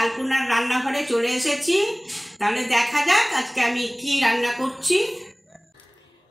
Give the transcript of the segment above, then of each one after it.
আলপনার রান্নাঘরে চলে এসেছি। তাহলে দেখা যাক আজকে আমি কি রান্না করছি।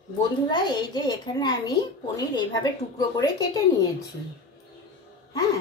বন্ধুরা, এই যে এখানে আমি পনির এইভাবে টুকরো করে কেটে নিয়েছি। হ্যাঁ,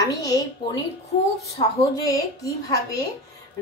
আমি এই পনির খুব সহজে কিভাবে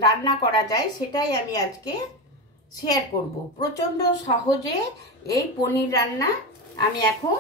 রান্না করা যায় সেটাই আমি আজকে শেয়ার করব। প্রচণ্ড সহজে এই পনির রান্না আমি এখন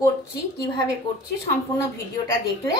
করছি। কিভাবে করছি সম্পূর্ণ ভিডিওটা দেখলে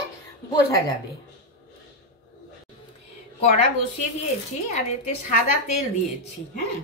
বোঝা যাবে। কড়া বসিয়ে দিয়েছি আর এতে সাদা তেল দিয়েছি। হ্যাঁ,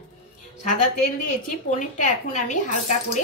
সাদা তেল দিয়েছি। পনিরটা এখন আমি হালকা করে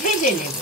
ভেজে নেব।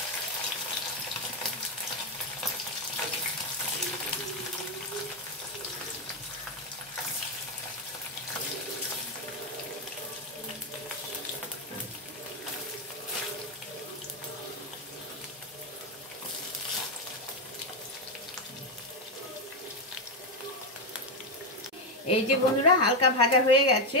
এই যে বন্ধুরা, হালকা ভাজা হয়ে গেছে,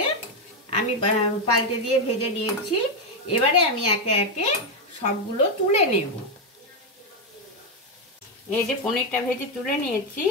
আমি পাল্টে দিয়ে ভেজে নিয়েছি। এবারে আমি একে একে সবগুলো তুলে নেব। এই যে পনিরটা ভেজে তুলে নিয়েছি।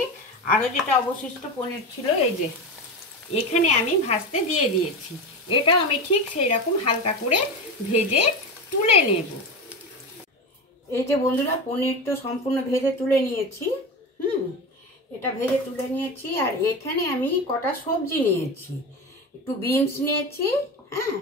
আরও যেটা অবশিষ্ট পনির ছিল এই যে এখানে আমি ভাজতে দিয়ে দিয়েছি। এটাও আমি ঠিক সেই রকম হালকা করে ভেজে তুলে নেব। এই যে বন্ধুরা, পনির তো সম্পূর্ণ ভেজে তুলে নিয়েছি। এটা ভেজে তুলে নিয়েছি। আর এখানে আমি কটা সবজি নিয়েছি। একটু বিনস নিয়েছি, হ্যাঁ,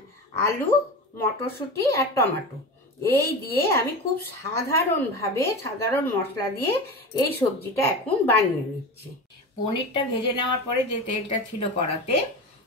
আলু, মটরশুঁটি আর টমেটো। এই দিয়ে আমি খুব সাধারণভাবে সাধারণ মশলা দিয়ে এই সবজিটা এখন বানিয়ে নিচ্ছি। পনিরটা ভেজে নেওয়ার পরে যে তেলটা ছিল কড়াতে,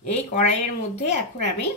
এই কড়াইয়ের মধ্যে এখন আমি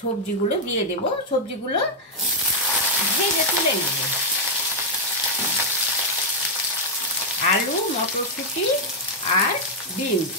সবজিগুলো দিয়ে দেব। সবজিগুলো ভেজে তুলে নেব। আলু, মটরশুঁটি আর বিনস।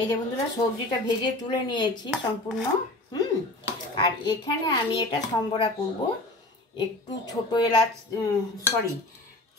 এই যে বন্ধুরা, সবজিটা ভেজে তুলে নিয়েছি সম্পূর্ণ। আর এখানে আমি এটা সম্বরা করব। একটু ছোট এলাচ,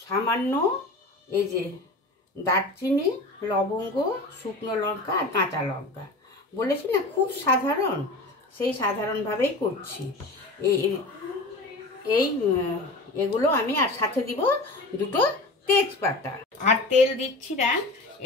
সামান্য এই যে দারচিনি, লবঙ্গ, শুকনো লঙ্কা আর কাঁচা লঙ্কা। বলেছি না খুব সাধারণ, সেই সাধারণভাবেই করছি। এগুলো আমি আর সাথে দিব দুটো তেজপাতা। আর তেল দিচ্ছি না,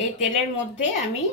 এই তেলের মধ্যে আমি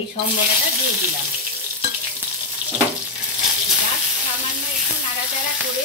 এই সম্বরাটা দিয়ে দিলাম। সামান্য একটু নাড়াচাড়া করে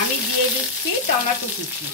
আমি দিয়ে দিচ্ছি টমেটো কুচি।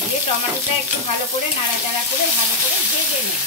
দিয়ে টমেটোটা একটু ভালো করে নাড়াচাড়া করে ভালো করে ভেজে নেব।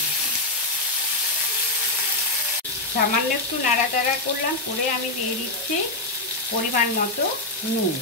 সামান্য একটু নাড়াচাড়া করলাম, করে আমি দিয়ে দিচ্ছি পরিমাণ মতো নুন।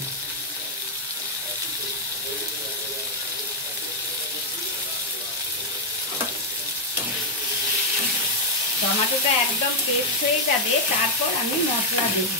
টমেটোটা একদম পেস্ট হয়ে যাবে, তারপর আমি মশলা দেব।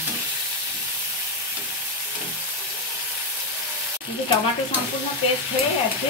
কিন্তু টমেটো সম্পূর্ণ পেস্ট হয়ে গেছে।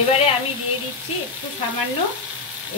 এবারে আমি দিয়ে দিচ্ছি একটু সামান্য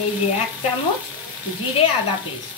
এই যে 1 চামচ জিরে আদা পেস্ট।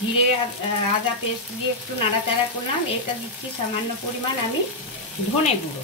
জিরে আদা পেস্ট দিয়ে একটু নাড়াচাড়া করলাম। এটা দিচ্ছি সামান্য পরিমাণ আমি ধনে গুঁড়ো।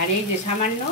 আর এই যে সামান্য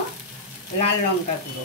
লাল লঙ্কা গুঁড়ো।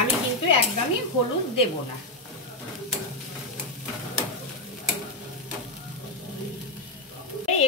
আমি কিন্তু একদমই হলুদ দেব না।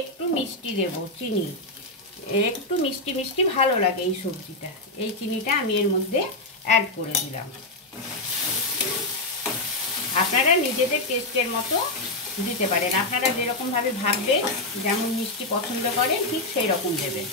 একটু মিষ্টি দেব, চিনি। একটু মিষ্টি মিষ্টি ভালো লাগে এই সবজিটা। এই চিনিটা আমি এর মধ্যে অ্যাড করে দিলাম। আপনারা নিজেদের টেস্টের মতো দিতে পারেন। আপনারা যেরকমভাবে ভাববেন, যেমন মিষ্টি পছন্দ করেন ঠিক সেই রকম দেবেন।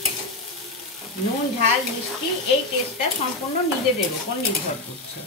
নুন, ঝাল, মিষ্টি এই টেস্টটা সম্পূর্ণ নিজেদের উপর নির্ভর করছে।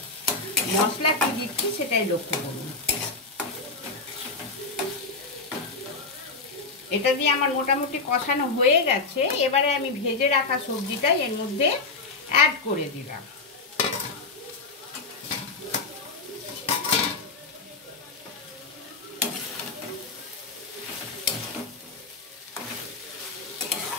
মশলা কী দিচ্ছি সেটাই লক্ষ্য করুন। এটা দিয়ে আমার মোটামুটি কষানো হয়ে গেছে। এবারে আমি ভেজে রাখা সবজিটা এর মধ্যে অ্যাড করে দিলাম।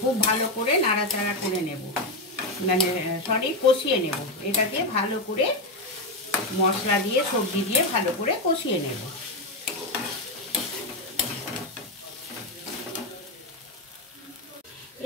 খুব ভালো করে নাড়াচাড়া করে নেব, কষিয়ে নেব। এটাকে ভালো করে মশলা দিয়ে সবজি দিয়ে ভালো করে কষিয়ে নেব।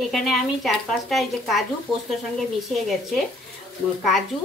এখানে আমি 4-5টা এই যে কাজু পোস্তর সঙ্গে মিশিয়ে গেছে, কাজু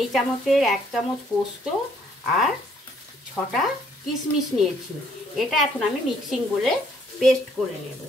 এই চামচের 1 চামচ পোস্ত আর 6টা কিশমিশ নিয়েছি। এটা এখন আমি মিক্সিং করে পেস্ট করে নেব।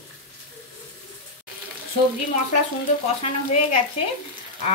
সবজি মশলা সুন্দর কষানো হয়ে গেছে,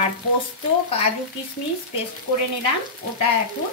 আর পোস্ত কাজু কিশমিশ পেস্ট করে নিলাম, ওটা এখন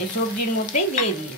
এই সবজির মধ্যেই দিয়ে দিই।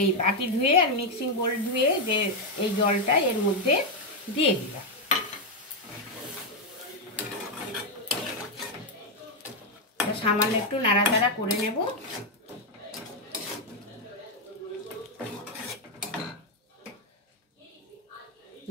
এই বাটি ধুয়ে আর মিক্সিং বোল ধুয়ে যে এই জলটা এর মধ্যে দিয়ে দিলাম। সামান্য একটু নাড়াচাড়া করে নেব।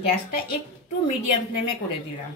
গ্যাসটা একটু মিডিয়াম ফ্লেমে করে দিলাম।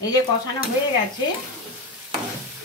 এই যে কষানো হয়ে গেছে,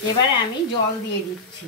এবারে আমি জল দিয়ে দিচ্ছি।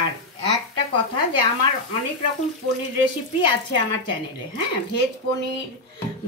আর একটা কথা, যে আমার অনেক রকম পনির রেসিপি আছে আমার চ্যানেলে। হ্যাঁ, ভেজ পনির,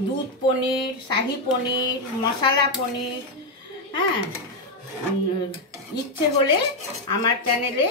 দুধ পনির, শাহি পনির, মশলা পনির। হ্যাঁ, ইচ্ছে হলে আমার চ্যানেলে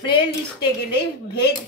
প্লে লিস্টে গেলে ভেজ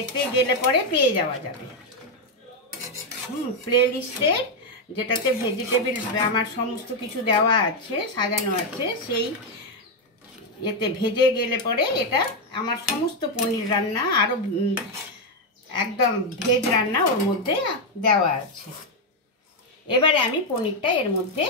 এতে গেলে পরে পেয়ে যাওয়া যাবে। প্লে লিস্টে যেটাতে ভেজিটেবিল আমার সমস্ত কিছু দেওয়া আছে, সাজানো আছে, সেই এতে ভেজে গেলে পরে এটা আমার সমস্ত পনির রান্না আরও একদম ভেজ রান্না ওর মধ্যে দেওয়া আছে। এবারে আমি পনিরটা এর মধ্যে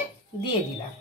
দিয়ে দিলাম।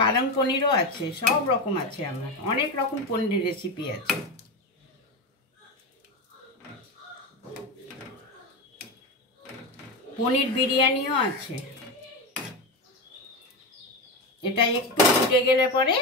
পালং পনিরও আছে, সব রকম আছে, আমার অনেক রকম পনিরের রেসিপি আছে। পনির বিরিয়ানিও আছে। এটা একটু ফুটে গেলে পরে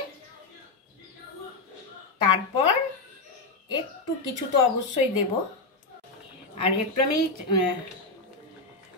তারপর একটু কিছু তো অবশ্যই দেব, আর একটু আমি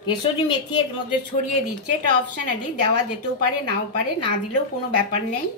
কেশরি মেথি এর মধ্যে ছড়িয়ে দিচ্ছে। এটা অপশনালি, দেওয়া যেতেও পারে নাও পারে, না দিলেও কোনো ব্যাপার নেই,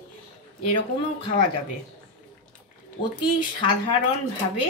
এরকমও খাওয়া যাবে। অতি সাধারণভাবে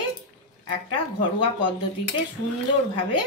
একটা ঘরোয়া পদ্ধতিতে সুন্দরভাবে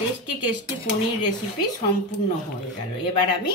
টেস্টি টেস্টি পনির রেসিপি সম্পূর্ণ হয়ে গেল। এবার আমি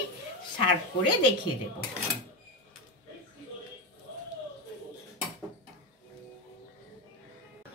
সার্ভ করে দেখিয়ে দেব।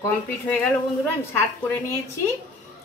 কমপ্লিট হয়ে গেল বন্ধুরা, আমি সার্ভ করে নিয়েছি।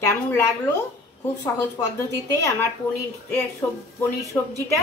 কেমন লাগলো? খুব সহজ পদ্ধতিতে আমার পনির সবজিটা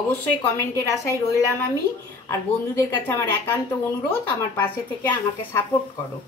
অবশ্যই কমেন্টের আশায় রইলাম আমি। আর বন্ধুদের কাছে আমার একান্ত অনুরোধ, আমার পাশে থেকে আমাকে সাপোর্ট করো।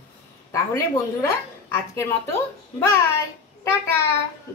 তাহলে বন্ধুরা আজকের মতো বাই, টাটা।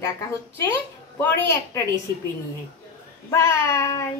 দেখা হচ্ছে পরে একটা রেসিপি নিয়ে। বাই।